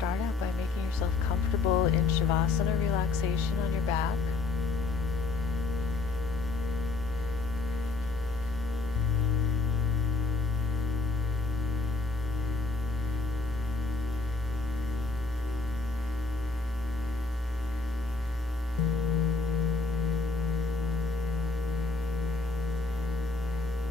Start out by making yourself comfortable in Shavasana relaxation on your back.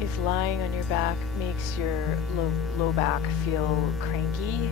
If lying on your back makes your low back feel cranky,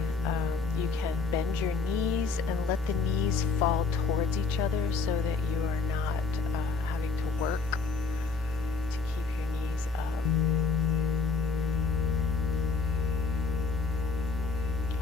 you can bend your knees and let the knees fall towards each other so that you are not having to work to keep your knees up.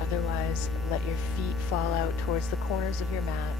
Otherwise, let your feet fall out towards the corners of your mat.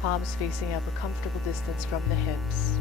Palms facing up a comfortable distance from the hips.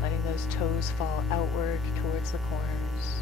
Letting those toes fall outward towards the corners.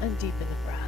And deepen the breath.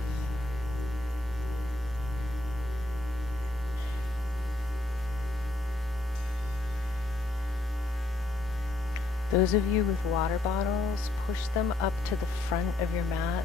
Those of you with water bottles, push them up to the front of your mat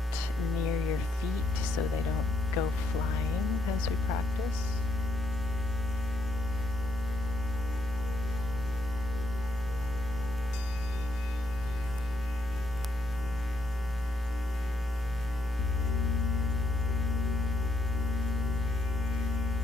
near your feet so they don't go flying as we practice.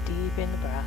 Deepen the breath,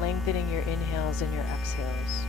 lengthening your inhales and your exhales.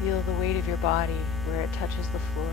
Feel the weight of your body where it touches the floor.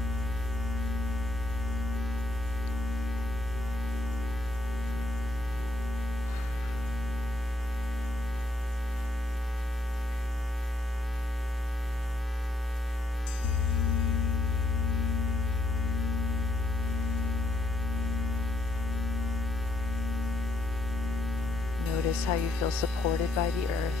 Notice how you feel supported by the earth.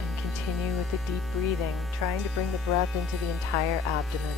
And continue with the deep breathing, trying to bring the breath into the entire abdomen.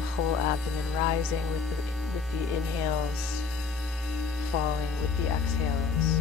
The whole abdomen rising with the inhales, falling with the exhales.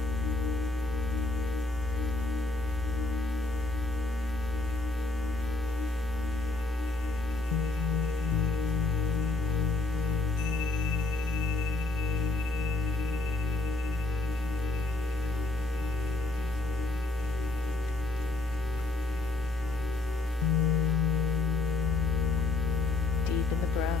Deepen the breath.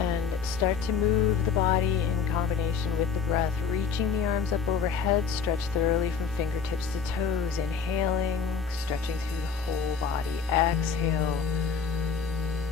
And start to move the body in combination with the breath, reaching the arms up overhead, stretch thoroughly from fingertips to toes, inhaling, stretching through the whole body. Exhale,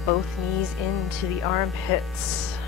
both knees into the armpits.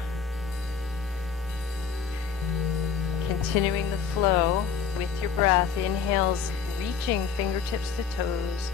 Continuing the flow with your breath, inhales, reaching fingertips to toes,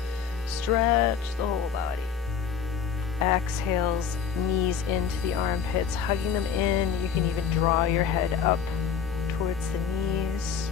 stretch the whole body. Exhales, knees into the armpits, hugging them in. You can even draw your head up towards the knees,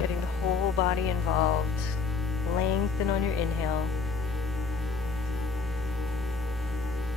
getting the whole body involved. Lengthen on your inhale.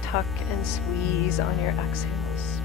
Tuck and squeeze on your exhales.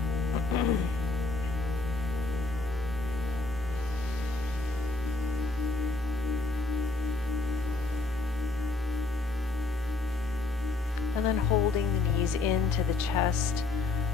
And then holding the knees into the chest,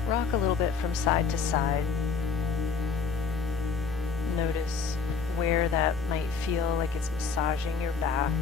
rock a little bit from side to side. Notice where that might feel like it's massaging your back.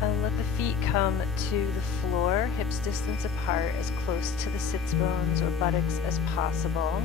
And let the feet come to the floor, hips distance apart, as close to the sits bones or buttocks as possible.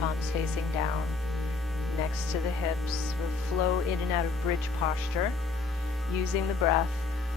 Palms facing down, next to the hips. We'll flow in and out of bridge posture, using the breath.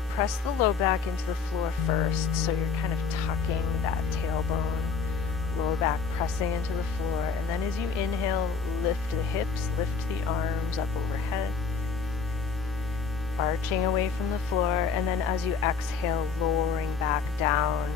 Press the low back into the floor first, so you're kind of tucking that tailbone, lower back pressing into the floor. And then as you inhale, lift the hips, lift the arms up overhead, arching away from the floor. And then as you exhale, lowering back down,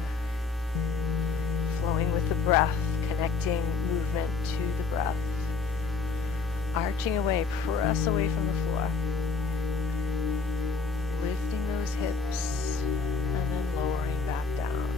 flowing with the breath, connecting movement to the breath. Arching away, press away from the floor. Lifting those hips and then lowering back down.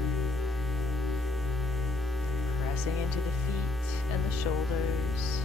Pressing into the feet and the shoulders.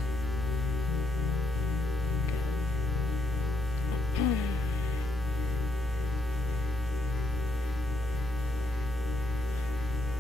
Good.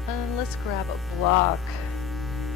And let's grab a block.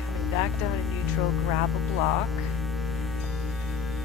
Coming back down to neutral, grab a block.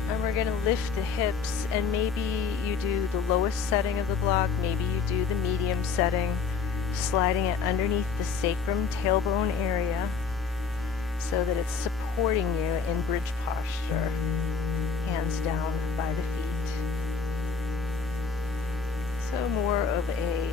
And we're going to lift the hips, and maybe you do the lowest setting of the block, maybe you do the medium setting, sliding it underneath the sacrum tailbone area so that it's supporting you in bridge posture, hands down by the feet. So more of a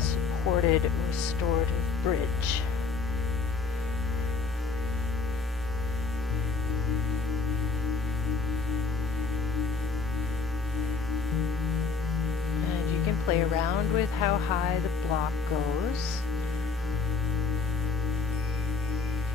supported, restorative bridge. Play around with how high the block goes.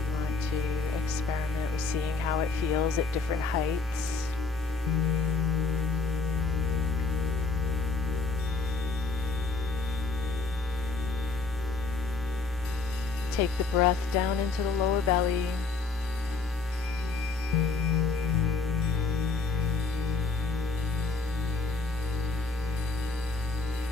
You want to experiment with seeing how it feels at different heights. Take the breath down into the lower belly.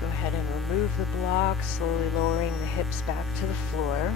Go ahead and remove the block, slowly lowering the hips back to the floor.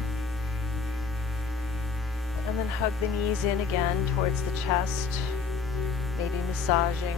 And then hug the knees in again towards the chest, maybe massaging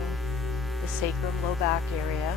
the sacrum low back area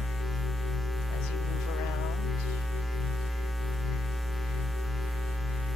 as you move around.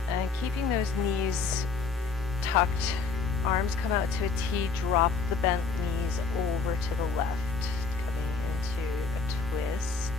And keeping those knees tucked, arms come out to a T, drop the bent knees over to the left, coming into a twist.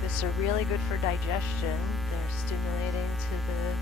Twists are really good for digestion. They're stimulating to the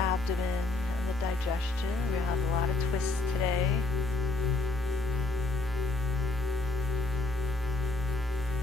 abdomen and the digestion. We have a lot of twists today.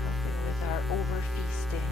Helping with our over-feasting.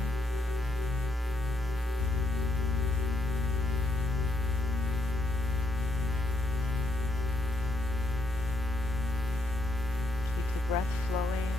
Keep the breath flowing.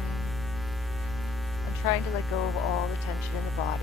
Trying to let go of all the tension in the body.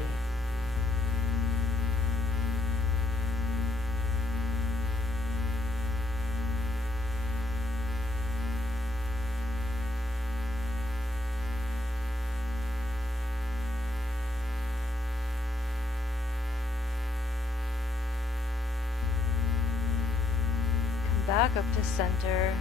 Come back up to center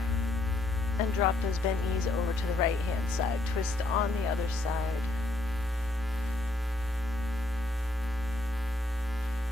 and drop those bent knees over to the right hand side. Twist on the other side.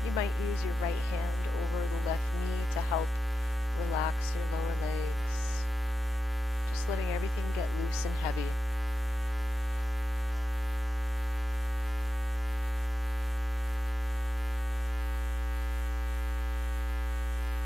You might use your right hand over the left knee to help relax your lower legs. Just letting everything get loose and heavy.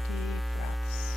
Deep breaths.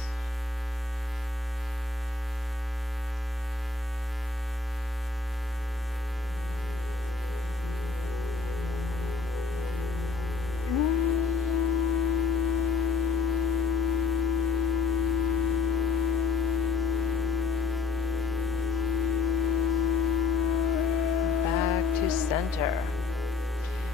center.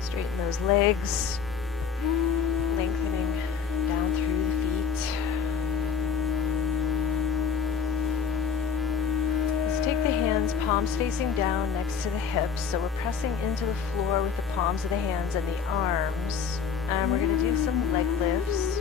Straighten those legs, lengthening down through the feet. Let's take the hands, palms facing down next to the hips. So we're pressing into the floor with the palms of the hands and the arms. And we're going to do some leg lifts.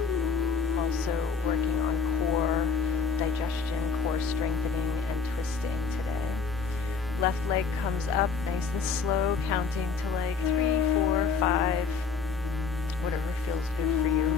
Also working on core digestion, core strengthening, and twisting today. Left leg comes up nice and slow, counting to like 3, 4, 5, whatever feels good for you.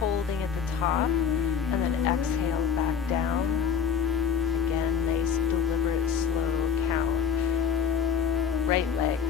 Holding at the top, and then exhale back down. Again, nice, deliberate, slow count. Right leg.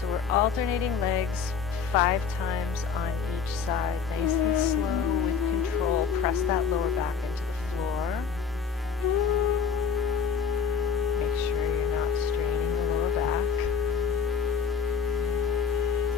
So we're alternating legs 5 times on each side, nice and slow with control. Press that lower back into the floor. Make sure you're not straining the lower back.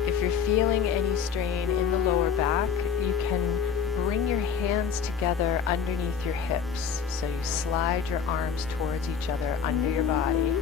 If you're feeling any strain in the lower back, you can bring your hands together underneath your hips. So you slide your arms towards each other under your body.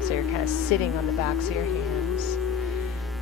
So you're kind of sitting on the backs of your hands.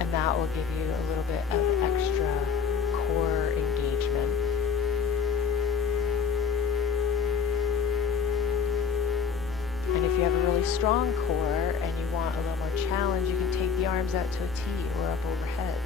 And that will give you a little bit of extra core engagement. And if you have a really strong core and you want a little more challenge, you can take the arms out to a T or up overhead.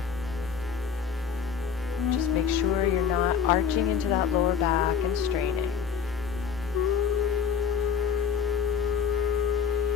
Just make sure you're not arching into that lower back and straining.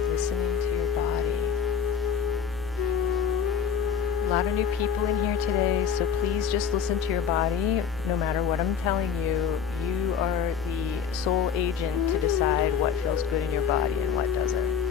Listening to your body. A lot of new people in here today, so please just listen to your body. No matter what I'm telling you, you are the sole agent to decide what feels good in your body and what doesn't.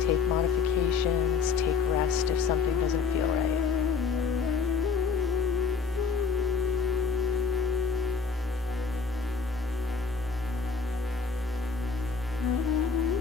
Take modifications, take rest if something doesn't feel right.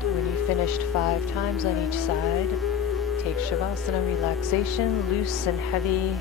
When you finished 5 times on each side, take Shavasana relaxation, loose and heavy,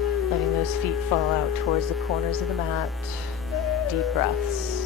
letting those feet fall out towards the corners of the mat. Deep breaths.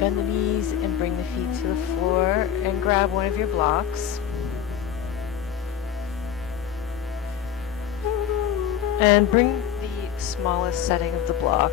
Bend the knees and bring the feet to the floor and grab one of your blocks. And bring the smallest setting of the block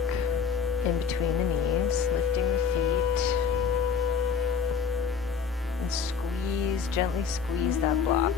in between the knees, lifting the feet. And squeeze, gently squeeze that block.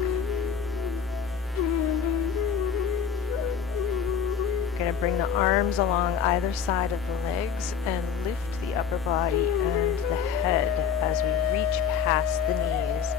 Going to bring the arms along either side of the legs and lift the upper body and the head as we reach past the knees.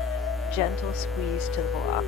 Gentle squeeze to the block.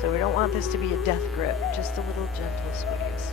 So we don't want this to be a death grip, just a little gentle squeeze,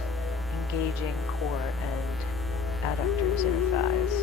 engaging core and adductors, inner thighs.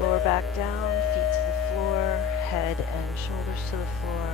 Lower back down, feet to the floor, head and shoulders to the floor.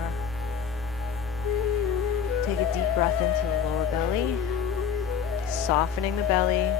Take a deep breath into the lower belly, softening the belly.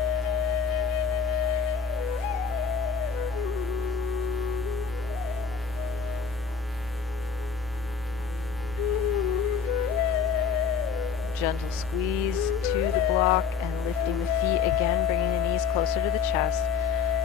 Gentle squeeze to the block and lifting the feet again, bringing the knees closer to the chest.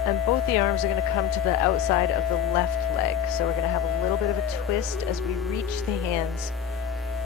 And both the arms are going to come to the outside of the left leg. So we're going to have a little bit of a twist as we reach the hands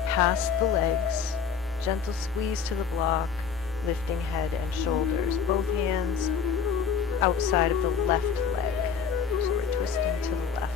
past the legs. Gentle squeeze to the block, lifting head and shoulders. Both hands outside of the left leg. So we're twisting to the left.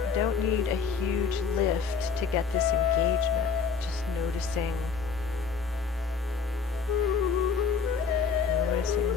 You don't need a huge lift to get this engagement. Just noticing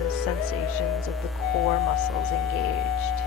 the sensations of the core muscles engaged.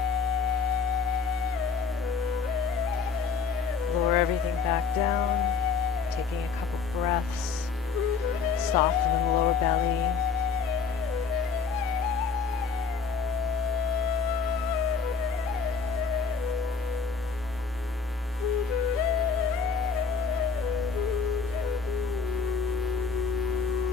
Lower everything back down, taking a couple breaths, soften the lower belly.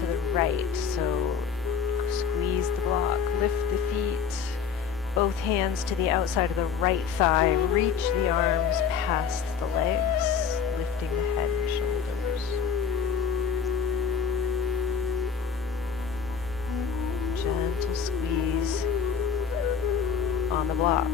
to the right. So squeeze the block, lift the feet, both hands to the outside of the right thigh, reach the arms past the legs, lifting the head and shoulders. Gentle squeeze on the block.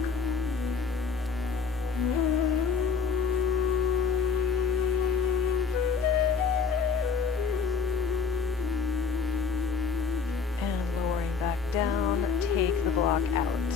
Down, take the block out,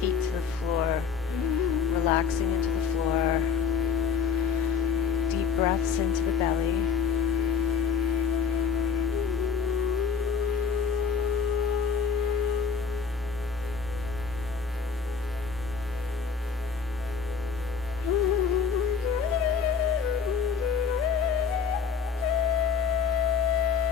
feet to the floor, relaxing into the floor, deep breaths into the belly.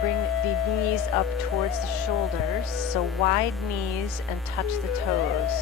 Bring the knees up towards the shoulders, so wide knees and touch the toes.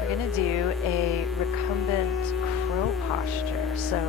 We're going to do a recumbent crow posture. So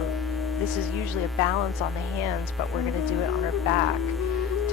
this is usually a balance on the hands, but we're going to do it on our back.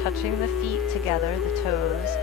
Touching the feet together, the toes,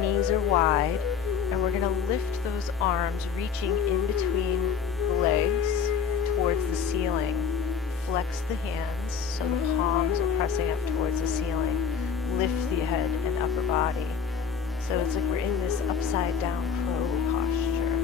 knees are wide, and we're going to lift those arms, reaching in between the legs towards the ceiling. Flex the hands so the palms are pressing up towards the ceiling. Lift the head and upper body. So it's like we're in this upside down crow posture.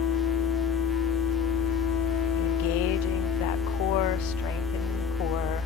Engaging that core, strengthening the core.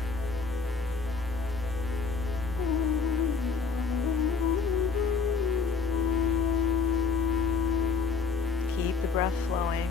Keep the breath flowing.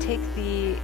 Take the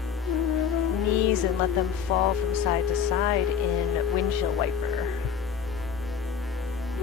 knees and let them fall from side to side in windshield wiper.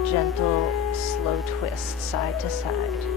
Gentle, slow twist side to side.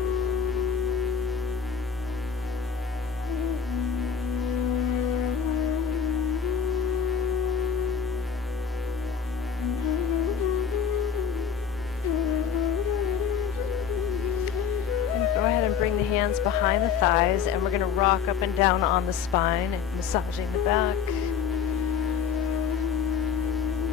Bring the hands behind the thighs, and we're going to rock up and down on the spine, massaging the back.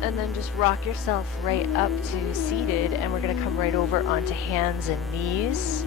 And then just rock yourself right up to seated, and we're going to come right over onto hands and knees.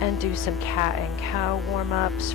And do some cat and cow warm-ups,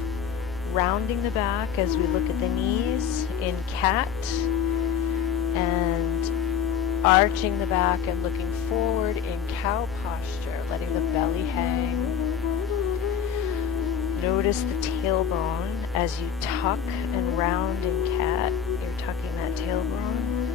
rounding the back as we look at the knees in cat, and arching the back and looking forward in cow posture, letting the belly hang. Notice the tailbone as you tuck and round in cat. You're tucking that tailbone,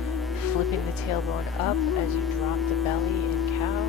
flipping the tailbone up as you drop the belly in cow.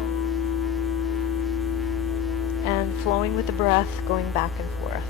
And flowing with the breath, going back and forth.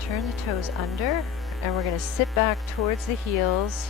Turn the toes under, and we're going to sit back towards the heels.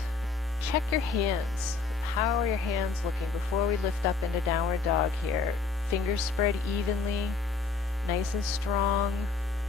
Check your hands. How are your hands looking before we lift up into downward dog here? Fingers spread evenly, nice and strong.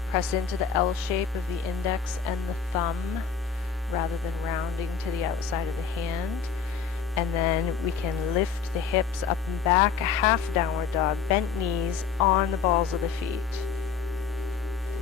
Press into the L shape of the index and the thumb rather than rounding to the outside of the hand. And then we can lift the hips up and back, half downward dog, bent knees on the balls of the feet.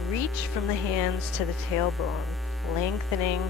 Reach from the hands to the tailbone, lengthening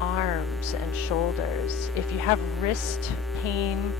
arms and shoulders. If you have wrist pain,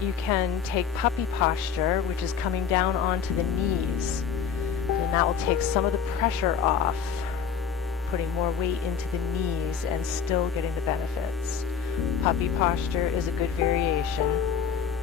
you can take puppy posture, which is coming down onto the knees. And that will take some of the pressure off, putting more weight into the knees and still getting the benefits. Puppy posture is a good variation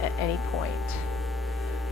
at any point.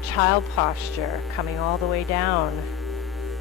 Child posture, coming all the way down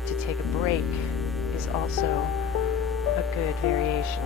to take a break, is also a good variation.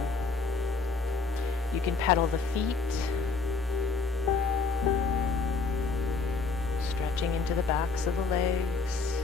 You can pedal the feet, stretching into the backs of the legs.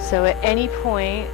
So at any point,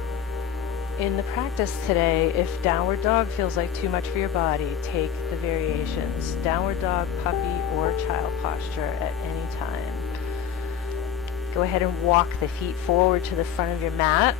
In the practice today, if downward dog feels like too much for your body, take the variations. Downward dog, puppy, or child posture at any time. Go ahead and walk the feet forward to the front of your mat.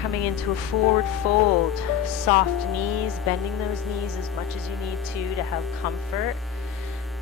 Coming into a forward fold, soft knees, bending those knees as much as you need to have comfort.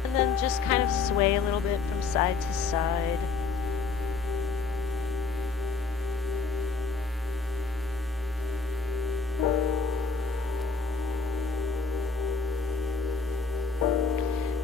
And then just kind of sway a little bit from side to side.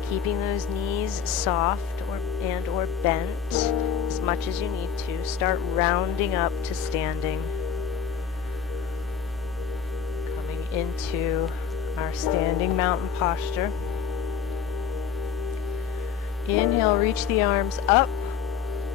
Keeping those knees soft or bent as much as you need to. Start rounding up to standing. Coming into our standing mountain posture. Inhale, reach the arms up,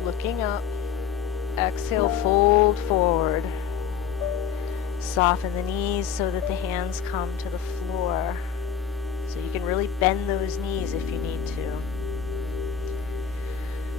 looking up. Exhale, fold forward. Soften the knees so that the hands come to the floor. So you can really bend those knees if you need to.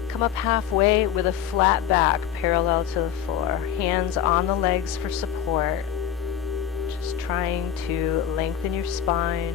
Come up halfway with a flat back parallel to the floor. Hands on the legs for support. Just trying to lengthen your spine.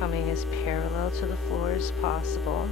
Coming as parallel to the floor as possible.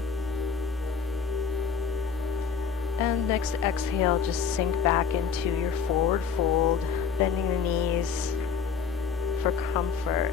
And next exhale, just sink back into your forward fold, bending the knees for comfort.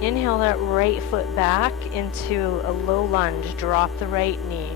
Inhale that right foot back into a low lunge. Drop the right knee.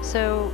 So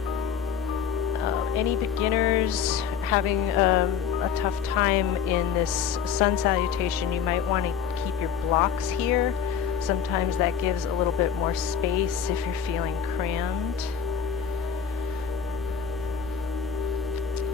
any beginners having a tough time in this sun salutation, you might want to keep your blocks here. Sometimes that gives a little bit more space if you're feeling crammed.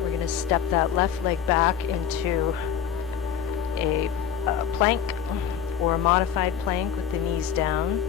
We're going to step that left leg back into a plank or a modified plank with the knees down.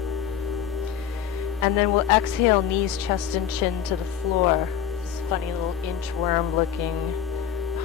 And then we'll exhale, knees, chest, and chin to the floor. This funny little inchworm looking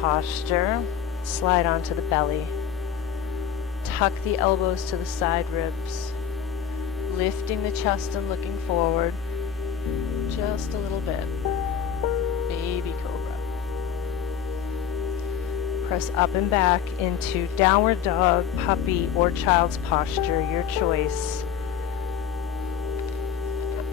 posture. Slide onto the belly. Tuck the elbows to the side ribs. Lifting the chest and looking forward. Just a little bit. Baby cobra. Press up and back into downward dog, puppy, or child's posture, your choice.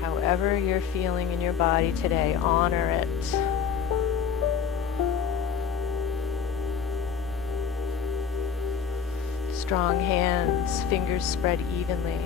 However you're feeling in your body today, honor it. Strong hands, fingers spread evenly.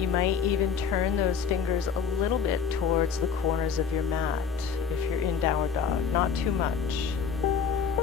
You might even turn those fingers a little bit towards the corners of your mat if you're in downward dog. Not too much,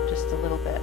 just a little bit.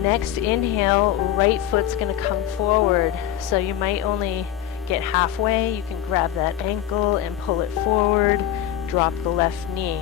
Next inhale, right foot's going to come forward. So you might only get halfway. You can grab that ankle and pull it forward. Drop the left knee.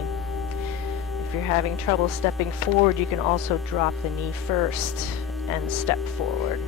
If you're having trouble stepping forward, you can also drop the knee first and step forward.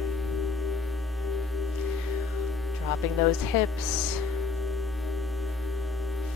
Dropping those hips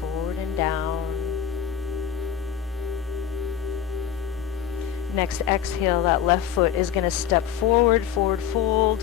forward and down. Next exhale, that left foot is going to step forward, forward fold.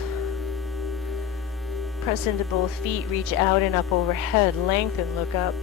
Press into both feet, reach out and up overhead, lengthen, look up.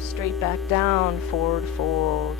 Straight back down, forward fold.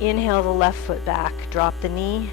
Inhale the left foot back, drop the knee,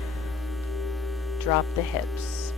drop the hips.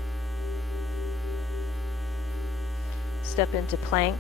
Step into plank.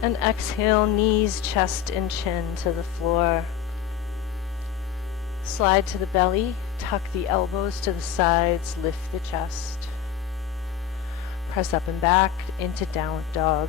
And exhale, knees, chest, and chin to the floor. Slide to the belly, tuck the elbows to the sides, lift the chest. Press up and back into downward dog,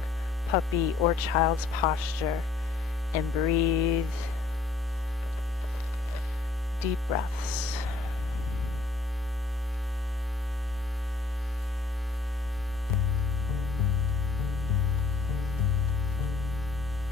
puppy, or child's posture, and breathe. Deep breaths.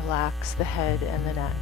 Relax the head and the neck.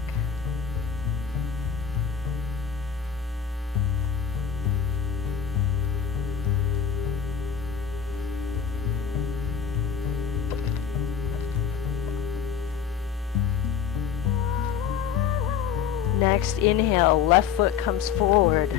Next inhale, left foot comes forward.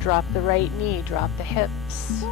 Drop the right knee, drop the hips.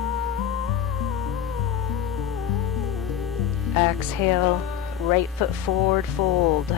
Exhale, right foot forward, fold.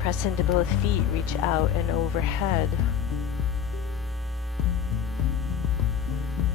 Press into both feet, reach out and overhead.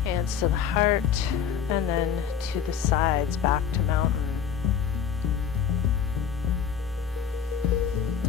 Hands to the heart, and then to the sides, back to mountain.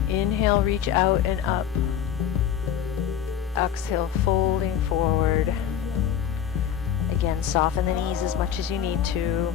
Inhale, reach out and up. Exhale, folding forward. Again, soften the knees as much as you need to.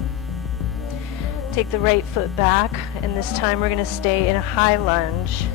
Take the right foot back, and this time we're going to stay in a high lunge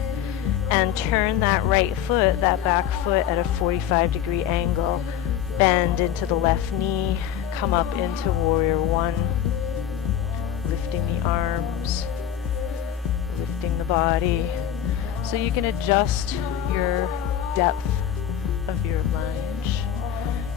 and turn that right foot, that back foot, at a 45-degree angle. Bend into the left knee, come up into warrior one, lifting the arms, lifting the body. So you can adjust your depth of your lunge.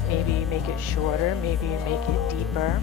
Maybe you make it shorter, maybe you make it deeper.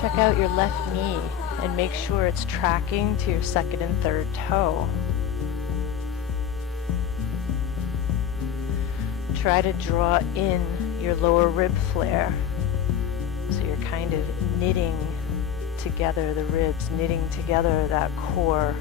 Check out your left knee and make sure it's tracking to your second and third toe. Try to draw in your lower rib flare. So you're kind of knitting together the ribs, knitting together that core.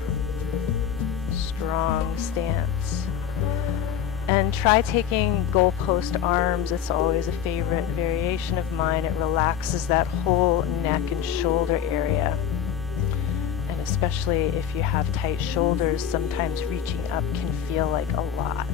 Strong stance. And try taking goalpost arms. It's always a favorite variation of mine. It relaxes that whole neck and shoulder area. And especially if you have tight shoulders, sometimes reaching up can feel like a lot.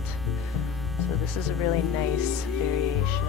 So this is a really nice variation.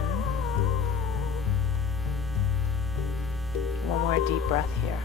One more deep breath here.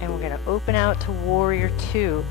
And we're going to open out to warrior two.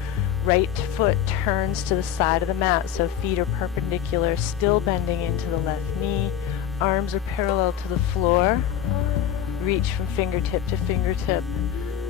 Right foot turns to the side of the mat, so feet are perpendicular, still bending into the left knee. Arms are parallel to the floor. Reach from fingertip to fingertip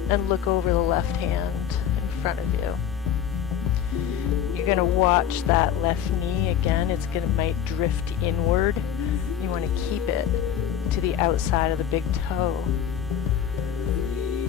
and look over the left hand in front of you. You're going to watch that left knee again. Might drift inward. You want to keep it to the outside of the big toe.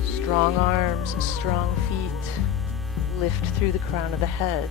Strong arms, strong feet. Lift through the crown of the head.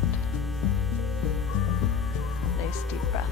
Good. Nice deep breath.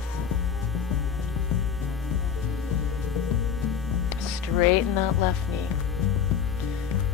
Straighten that left knee.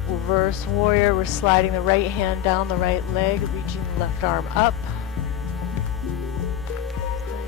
Reverse warrior, we're sliding the right hand down the right leg, reaching the left arm up.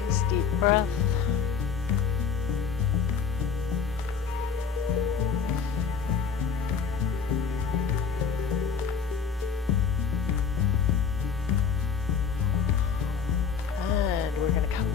Nice deep breath.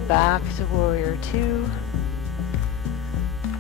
Back to warrior two,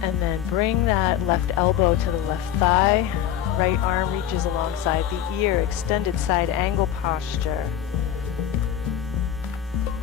and then bring that left elbow to the left thigh. Right arm reaches alongside the ear, extended side angle posture.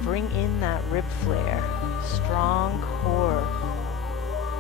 Bring in that rib flare, strong core,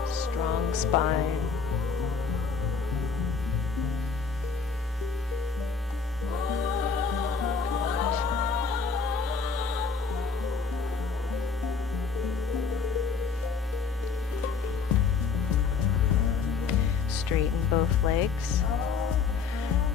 strong spine. Straighten both legs.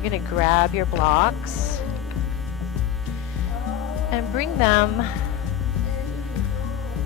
You're going to grab your blocks and bring them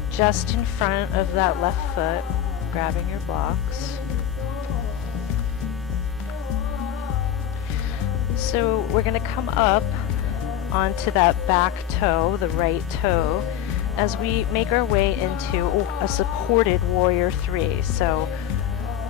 just in front of that left foot, grabbing your blocks. So we're going to come up onto that back toe, the right toe, as we make our way into a supported warrior three. So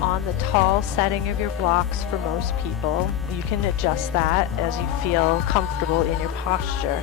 on the tall setting of your blocks for most people, you can adjust that as you feel comfortable in your posture.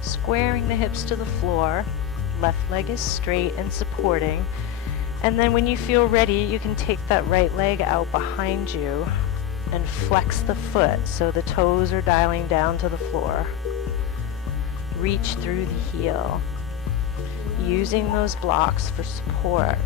Squaring the hips to the floor, left leg is straight and supporting, and then when you feel ready, you can take that right leg out behind you and flex the foot so the toes are dialing down to the floor. Reach through the heel, using those blocks for support.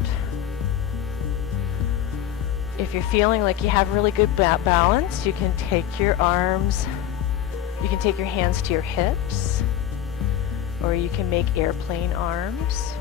If you're feeling like you have really good balance, you can take your arms, you can take your hands to your hips, or you can make airplane arms.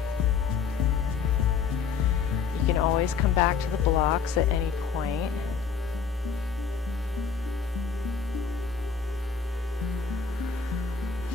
You can always come back to the blocks at any point.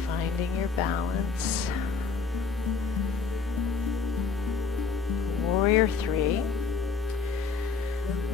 Finding your balance. Warrior 3.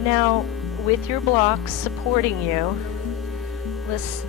Now, with your blocks supporting you, let's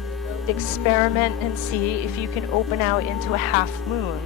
experiment and see if you can open out into a half moon.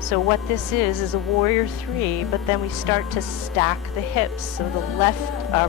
So what this is a warrior 3, but then we start to stack the hips. So the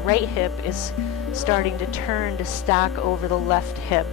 right hip is starting to turn to stack over the left hip.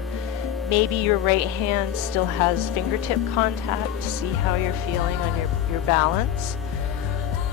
Maybe your right hand still has fingertip contact. See how you're feeling on your balance.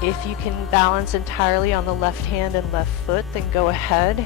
If you can balance entirely on the left hand and left foot, then go ahead.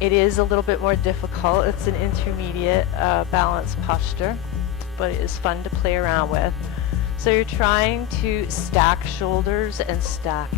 It is a little bit more difficult. It's an intermediate balance posture, but it is fun to play around with. So you're trying to stack shoulders and stack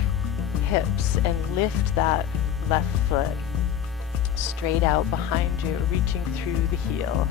hips and lift that left foot straight out behind you, reaching through the heel.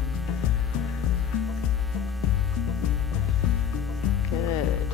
Good.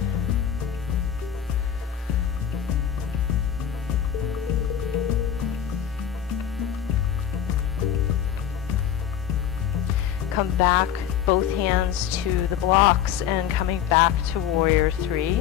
Come back, both hands to the blocks and coming back to warrior 3.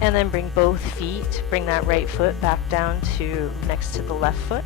And then bring both feet, bring that right foot back down to next to the left foot.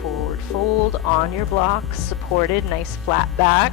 Forward fold on your blocks, supported, nice flat back.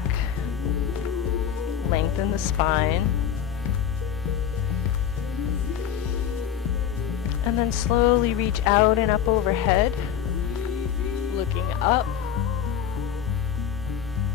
Lengthen the spine. And then slowly reach out and up overhead, looking up.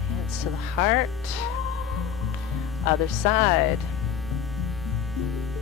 Hands to the heart. Other side.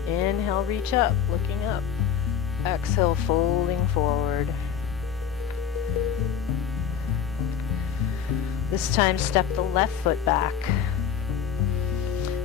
Inhale, reach up, looking up. Exhale, folding forward. This time, step the left foot back.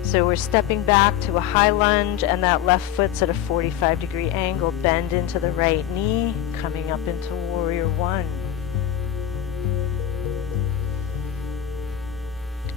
So we're stepping back to a high lunge, and that left foot's at a 45-degree angle. Bend into the right knee, coming up into warrior 1.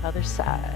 Other side.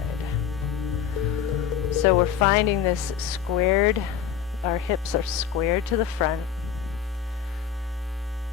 So we're finding this squared, our hips are squared to the front.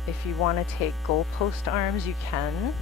If you want to take goalpost arms, you can.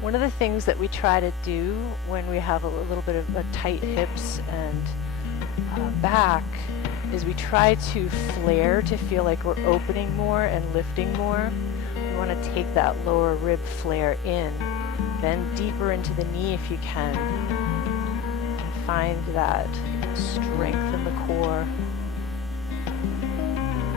One of the things that we try to do when we have a little bit of tight hips and back is we try to flare to feel like we're opening more and lifting more. We want to take that lower rib flare in. Bend deeper into the knee if you can. And find that strength in the core.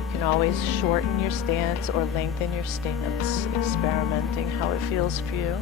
You can always shorten your stance or lengthen your stance, experimenting how it feels for you.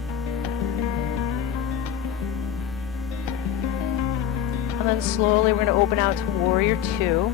And then slowly we're going to open out to warrior 2.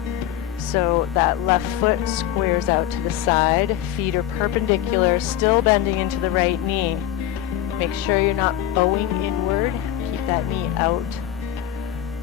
So that left foot squares out to the side, feet are perpendicular, still bending into the right knee. Make sure you're not bowing inward. Keep that knee out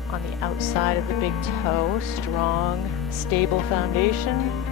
on the outside of the big toe. Strong, stable foundation.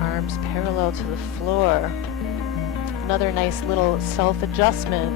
Arms parallel to the floor. Another nice little self-adjustment.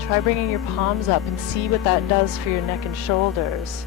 Try bringing your palms up and see what that does for your neck and shoulders.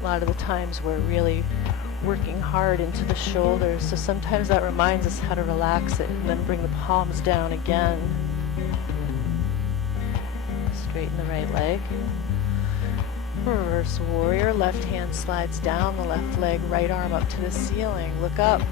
A lot of the times we're really working hard into the shoulders, so sometimes that reminds us how to relax it, and then bring the palms down again. Straighten the right leg. Reverse warrior, left hand slides down the left leg, right arm up to the ceiling. Look up.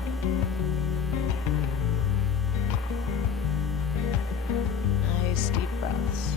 Nice deep breaths.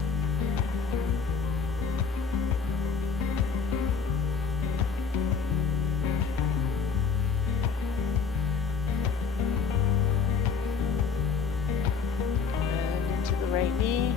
And into the right knee.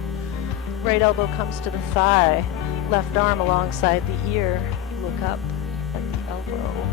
Right elbow comes to the thigh. Left arm alongside the ear. Look up at the elbow.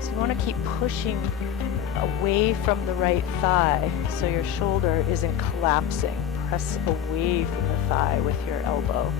So you want to keep pushing away from the right thigh so your shoulder isn't collapsing. press away from the thigh with your elbow.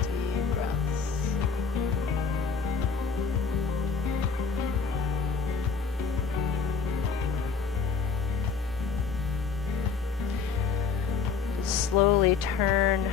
Deep breaths. Slowly turn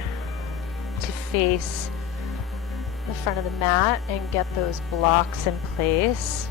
to face the front of the mat and get those blocks in place.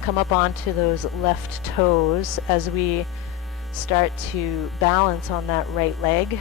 Come up onto those left toes as we start to balance on that right leg,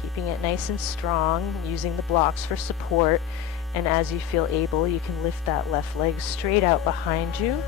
keeping it nice and strong, using the blocks for support. And as you feel able, you can lift that left leg straight out behind you.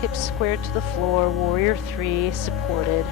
Hips squared to the floor, warrior three, supported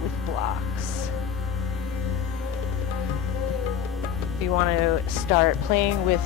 with blocks. If you want to start playing with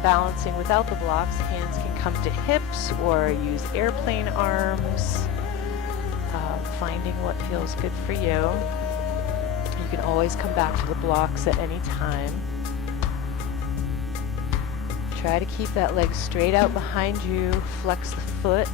balancing without the blocks, hands can come to hips or use airplane arms, finding what feels good for you. You can always come back to the blocks at any time. Try to keep that leg straight out behind you, flex the foot,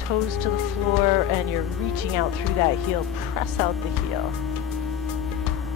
toes to the floor, and you're reaching out through that heel. Press out the heel.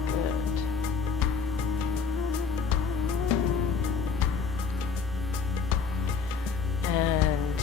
Good. And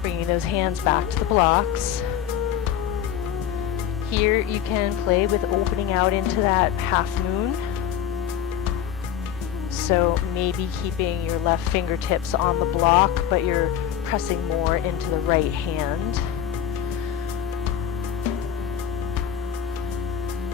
bringing those hands back to the blocks. Here you can play with opening out into that half moon. So maybe keeping your left fingertips on the block, but you're pressing more into the right hand.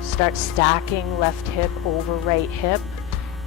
Start stacking left hip over right hip,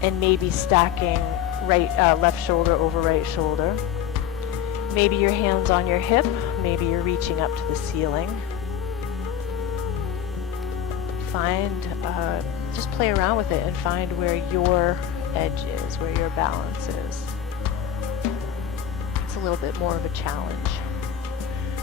and maybe stacking left shoulder over right shoulder. Maybe your hands on your hip, maybe you're reaching up to the ceiling. Just play around with it and find where your edge is, where your balance is. It's a little bit more of a challenge.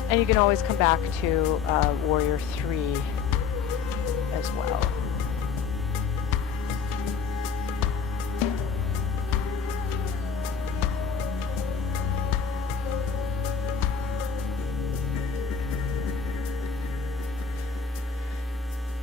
And you can always come back to warrior three as well.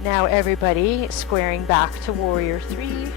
Now everybody squaring back to warrior three,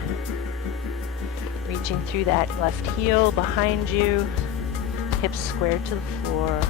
reaching through that left heel behind you, hips squared to the floor,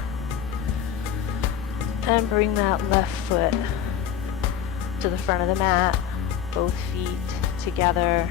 and bring that left foot to the front of the mat, both feet together,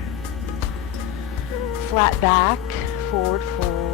flat back, forward fold.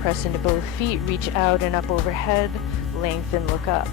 Press into both feet, reach out and up overhead, lengthen, look up.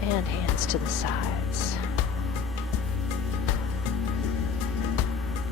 And hands to the sides.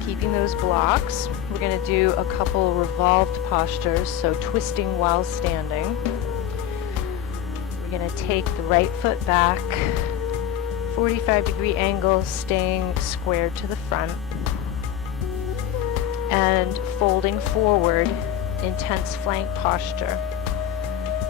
Keeping those blocks, we're going to do a couple revolved postures, so twisting while standing. We're going to take the right foot back, 45-degree angle, staying squared to the front, and folding forward, intense flank posture.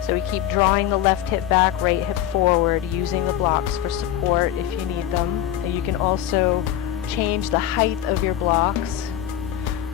So we keep drawing the left hip back, right hip forward, using the blocks for support if you need them. And you can also change the height of your blocks,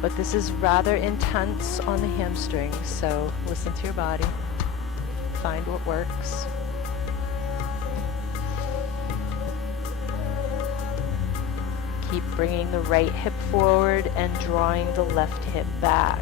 but this is rather intense on the hamstrings, so listen to your body, find what works. Keep bringing the right hip forward and drawing the left hip back.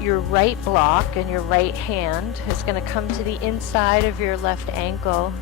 Your right block and your right hand is going to come to the inside of your left ankle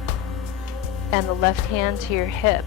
and the left hand to your hip.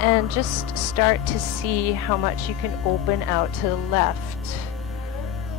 And just start to see how much you can open out to the left,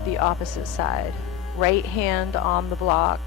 the opposite side. Right hand on the block,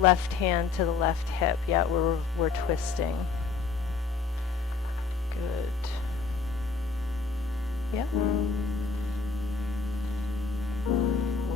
left hand to the left hip. Yeah, we're twisting. Good. Yeah.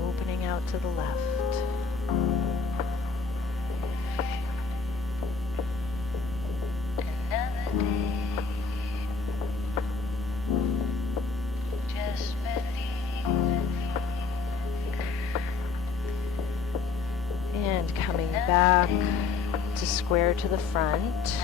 Opening out to the left. And coming back to square to the front.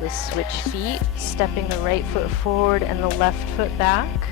Let's switch feet, stepping the right foot forward and the left foot back.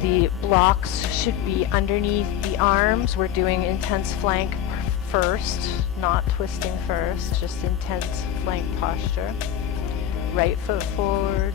The blocks should be underneath the arms. We're doing intense flank first, not twisting first, just intense flank posture. Right foot forward.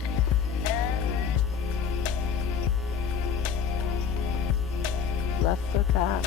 Left foot back.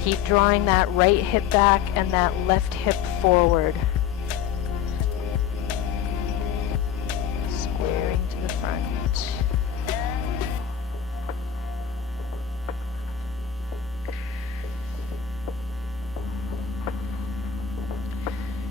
Keep drawing that right hip back and that left hip forward. Squaring to the front.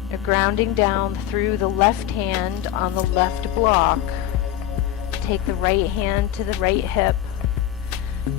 You're grounding down through the left hand on the left block. Take the right hand to the right hip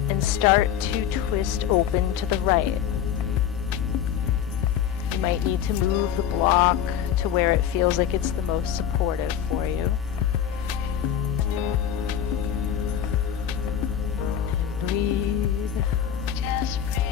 and start to twist open to the right. You might need to move the block to where it feels like it's the most supportive for you. And breathe. Just breathe.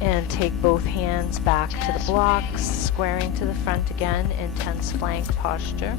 And take both hands back to the blocks, squaring to the front again, intense flank posture.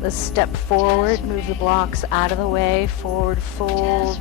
Let's step forward, move the blocks out of the way, forward fold.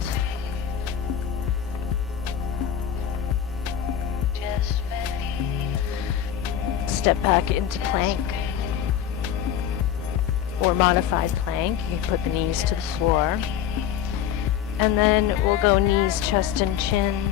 Step back into plank or modified plank. You can put the knees to the floor. And then we'll go knees, chest, and chin,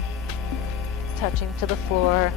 touching to the floor.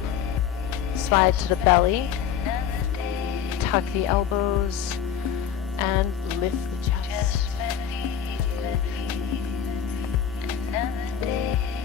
Slide to the belly. Tuck the elbows and lift the chest.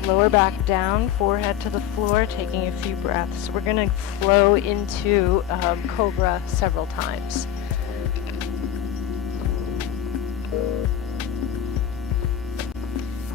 Lower back down, forehead to the floor, taking a few breaths. We're going to flow into Cobra several times.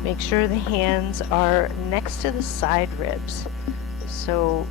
Make sure the hands are next to the side ribs, so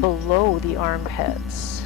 below the armpits.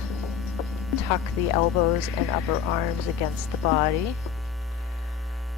Tuck the elbows and upper arms against the body.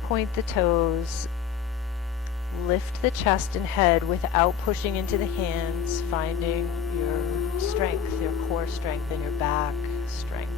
Point the toes. Lift the chest and head without pushing into the hands, finding your strength, your core strength, and your back strength.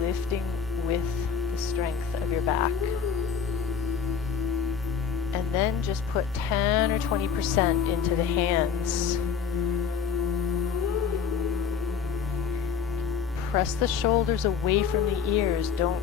Lifting with the strength of your back. And then just put 10 or 20% into the hands. Press the shoulders away from the ears. Don't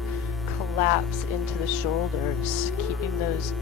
collapse into the shoulders. Keeping those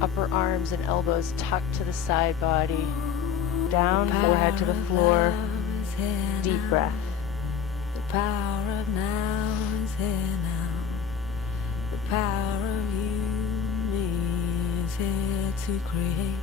upper arms and elbows tucked to the side body. Down, forehead to the floor. Deep breath. The power of now is here now. The power of you, me, is here to create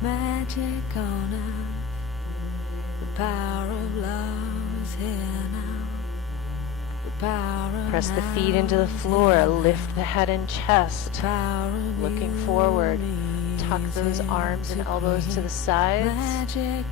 magic on earth. The power of love is here now. Press the feet into the floor, lift the head and chest, looking forward. Tuck those arms and elbows to the sides, 10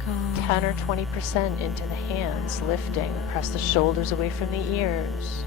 or 20% into the hands, lifting. Press the shoulders away from the ears.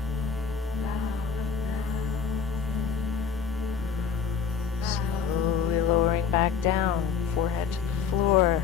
Slowly lowering back down, forehead to the floor.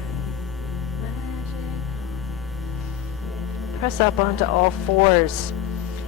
Press up onto all fours.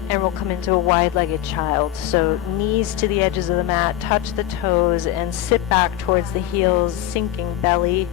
And we'll come into a wide-legged child. So knees to the edges of the mat, touch the toes, and sit back towards the heels, sinking belly,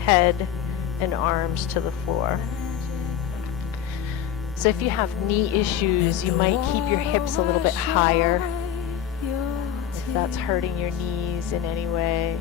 head, and arms to the floor. So if you have knee issues, you might keep your hips a little bit higher, if that's hurting your knees in any way.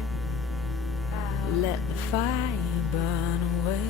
Let the fire burn away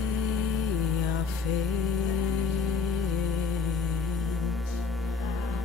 your fears.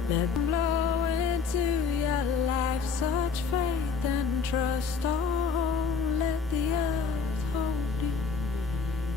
Let them blow into your life such faith and trust. Oh, let the earth hold you.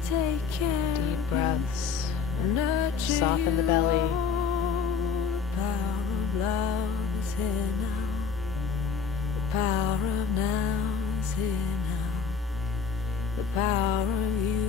Take care. Deep breaths. Nurture Soften the belly. The power of love is here now. The power of now is here now. The power of you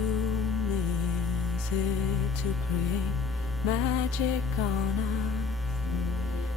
is here to create magic on us.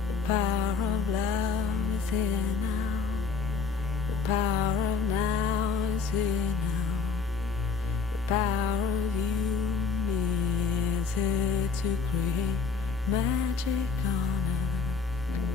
The power of love is here now. The power of now is here now. The power of you is here to create magic on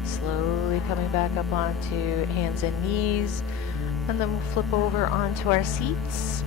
us. Slowly coming back up onto hands and knees, and then we'll flip over onto our seats.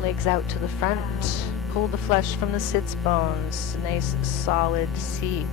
Legs out to the front. Pull the flesh from the sits bones. Nice solid seat.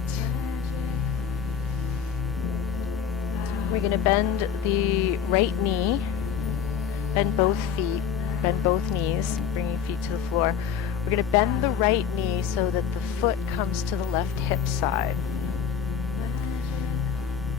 We're going to bend the right knee, bend both feet, bend both knees, bringing feet to the floor. We're going to bend the right knee so that the foot comes to the left hip side.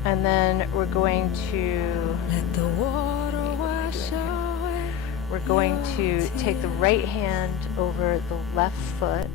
And then we're going to Let the water wash away. We're going to take the right hand over the left foot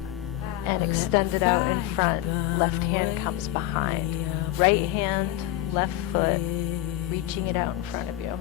and extend it out in front. Left hand comes behind. Right hand, left foot, reaching it out in front of you.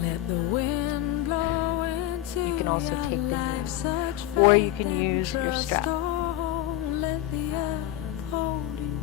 Let the wind blow into You can also your take the life knee, such or faith you can and use your trust. strap. Oh, let the earth hold you.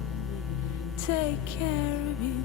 Take care of you.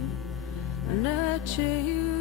Nurture you.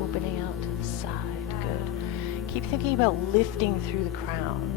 Opening out to the side. Good. Keep thinking about lifting through the crown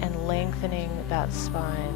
and lengthening that spine.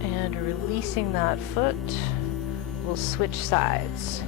And releasing that foot, we'll switch sides.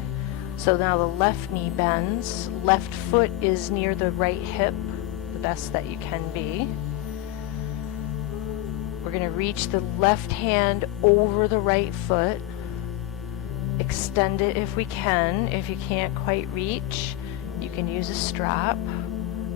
So now the left knee bends, left foot is near the right hip, the best that you can be. We're going to reach the left hand over the right foot, extend it if we can. If you can't quite reach, you can use a strap,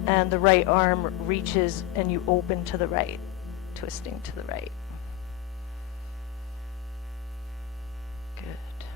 and the right arm reaches and you open to the right, twisting to the right. Good.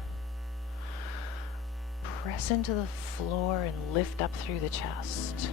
Press into the floor and lift up through the chest.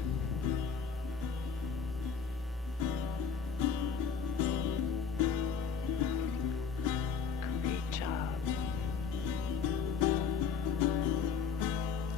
Great job.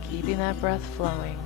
Keeping that breath flowing.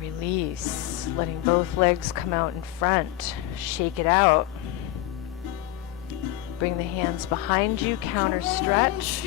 Release, letting both legs come out in front. Shake it out. Bring the hands behind you, counter stretch.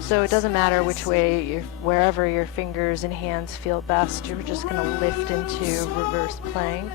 So it doesn't matter which way, wherever your fingers and hands feel best, you're just going to lift into reverse plank.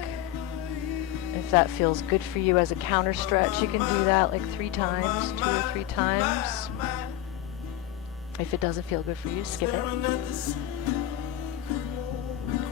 If that feels good for you as a counter stretch, you can do that like 3 times, 2 or 3 times. If it doesn't feel good for you, skip it.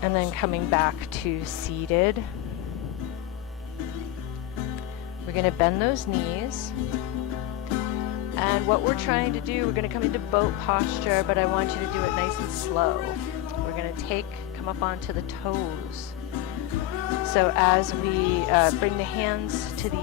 And then coming back to seated. We're going to bend those knees. And what we're trying to do, we're going to come into boat posture, but I want you to do it nice and slow. We're going to come up onto the toes. So as we bring the hands to the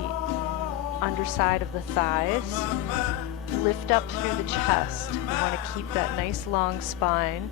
underside of the thighs, lift up through the chest. We want to keep that nice long spine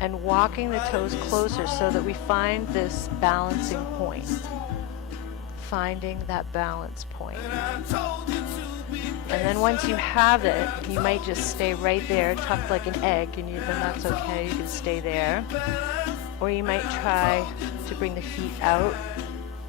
and walking the toes closer so that we find this balancing point. Finding that balance point. And then once you have it, you might just stay right there, tucked like an egg, and then that's okay, you can stay there. Or you might try to bring the feet out.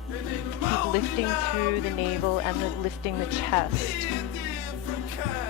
Keep lifting through the navel and then lifting the chest.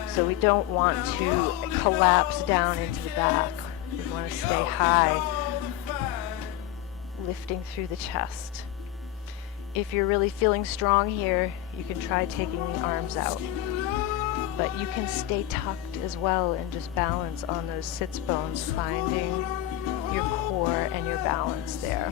So we don't want to collapse down into the back. We want to stay high, lifting through the chest. If you're really feeling strong here, you can try taking the arms out. But you can stay tucked as well and just balance on those sits bones, finding your core and your balance there.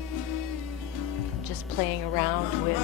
Just playing around with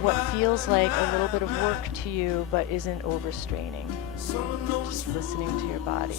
what feels like a little bit of work to you but isn't overstraining. Just listening to your body.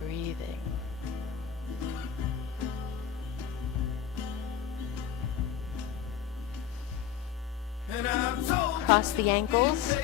Breathing. Cross the ankles.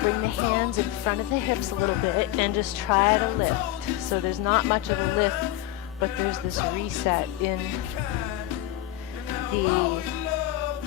Bring the hands in front of the hips a little bit and just try to lift. So there's not much of a lift, but there's this reset in the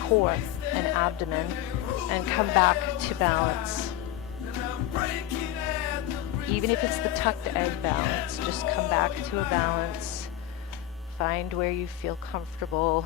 core and abdomen, and come back to balance. Even if it's the tucked egg balance, just come back to a balance. Find where you feel comfortable.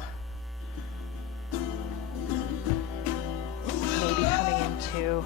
Maybe coming into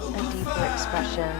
a deeper expression.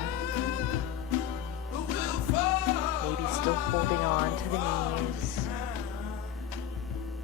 Maybe still holding on to the knees.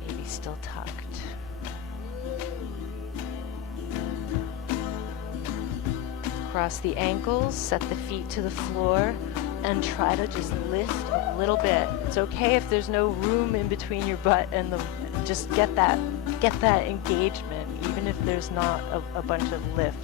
Maybe still tucked. Cross the ankles, set the feet to the floor, and try to just lift a little bit. It's okay if there's no room in between your butt and just get that engagement, even if there's not a bunch of lift.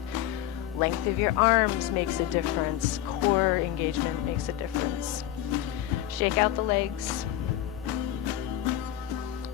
Length of your arms makes a difference. Core engagement makes a difference. Shake out the legs.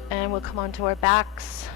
And we'll come onto our backs.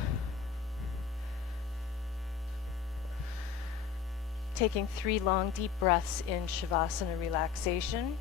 Taking 3 long deep breaths in Shavasana relaxation.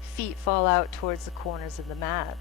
Feet fall out towards the corners of the mat.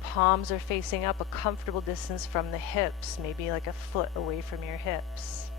Palms are facing up a comfortable distance from the hips, maybe like a foot away from your hips.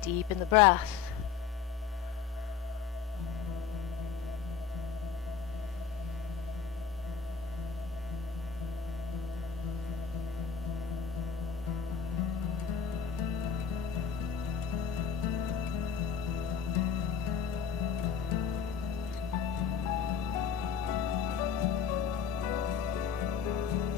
Deep in the breath.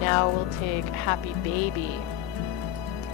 Now we'll take Happy Baby,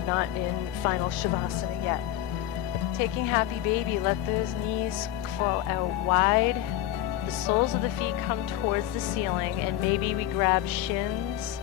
not in final Shavasana yet. Taking Happy Baby, let those knees fall out wide. The soles of the feet come towards the ceiling, and maybe we grab shins,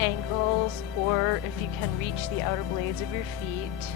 ankles, or if you can reach the outer blades of your feet.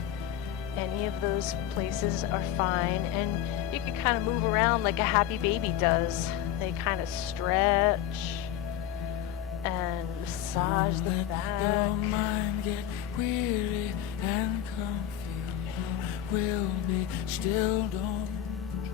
Any of those places are fine, and you can kind of move around like a Happy Baby does. They kind of stretch and massage the back. Your mind get weary and confused. Will be still, don't.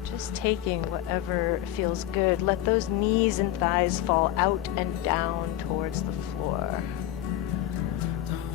Just taking whatever feels good. Let those knees and thighs fall out and down towards the floor.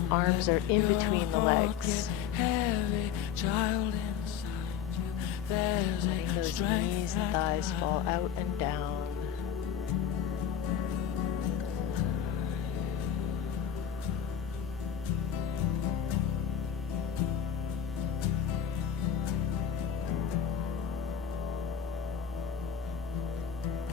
Arms are in between the legs. Heavy child inside you. There's Letting those knees and thighs fall out and down.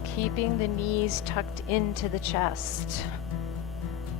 Keeping the knees tucked into the chest.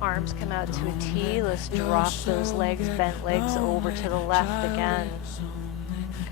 Arms come out to a T. Let's drop those legs, bent legs over to the left again.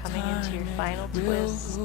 Coming into your final twist.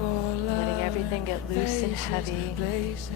Letting everything get loose and heavy. It's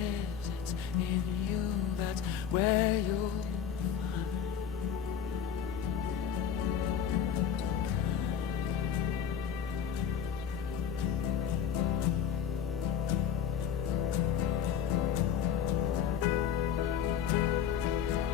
in you, that's where you.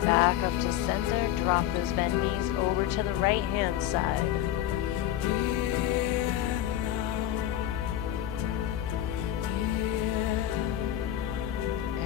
Back up to center, drop those bent knees over to the right hand side.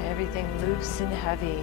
Everything loose and heavy.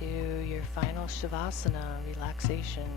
into your final Shavasana, relaxation.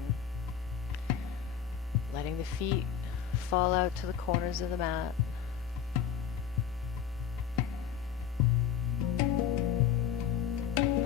Letting the feet fall out to the corners of the mat.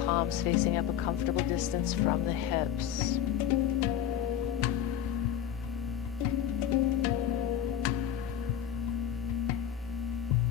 Palms facing up a comfortable distance from the hips.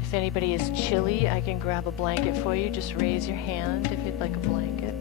If anybody is chilly, I can grab a blanket for you. Just raise your hand if you'd like a blanket.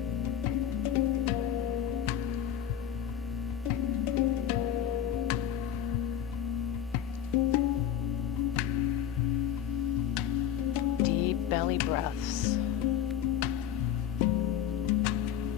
Deep belly breaths.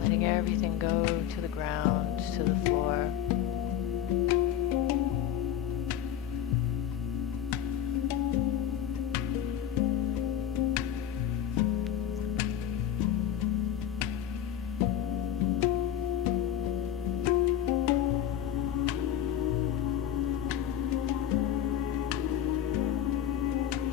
Letting everything go to the ground, to the floor.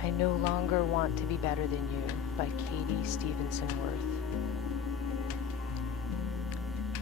I No Longer Want to Be Better Than You by Katie Stevenson Worth.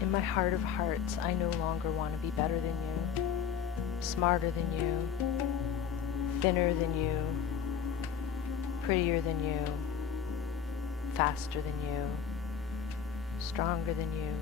In my heart of hearts, I no longer want to be better than you, smarter than you, thinner than you, prettier than you, faster than you, stronger than you,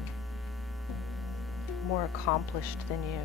more accomplished than you,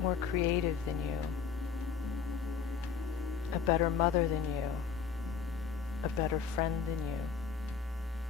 more creative than you, a better mother than you, a better friend than you,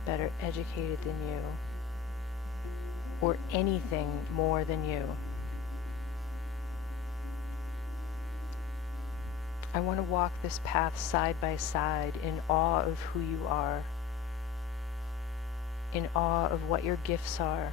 better educated than you, or anything more than you. I want to walk this path side by side in awe of who you are, in awe of what your gifts are,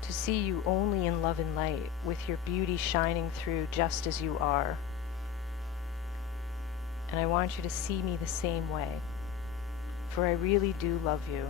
to see you only in love and light, with your beauty shining through just as you are. And I want you to see me the same way, for I really do love you,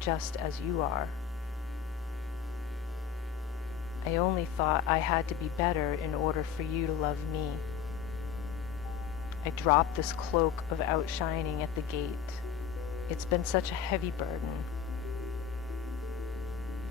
just as you are. I only thought I had to be better in order for you to love me. I dropped this cloak of outshining at the gate. It's been such a heavy burden,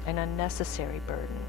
an unnecessary burden,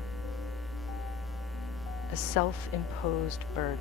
a self-imposed burden.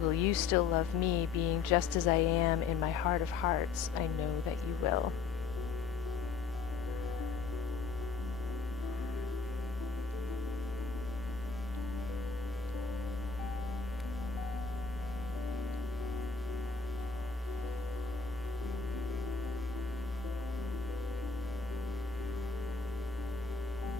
Will you still love me being just as I am in my heart of hearts? I know that you will.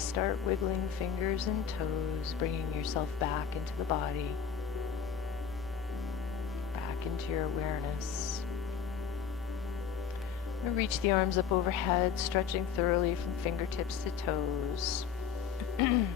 start wiggling fingers and toes, bringing yourself back into the body, back into your awareness. And reach the arms up overhead, stretching thoroughly from fingertips to toes. And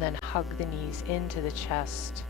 then hug the knees into the chest.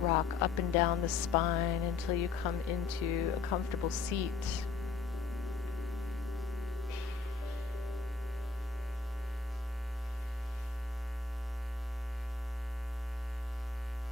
Rock up and down the spine until you come into a comfortable seat.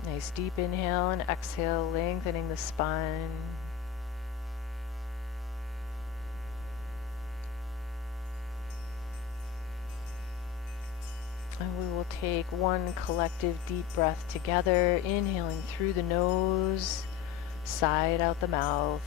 Nice deep inhale and exhale, lengthening the spine. And we will take one collective deep breath together, inhaling through the nose, sigh out the mouth.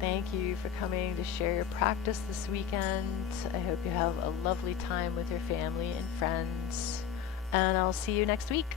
Thank you for coming to share your practice this weekend. I hope you have a lovely time with your family and friends, and I'll see you next week.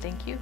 Thank you.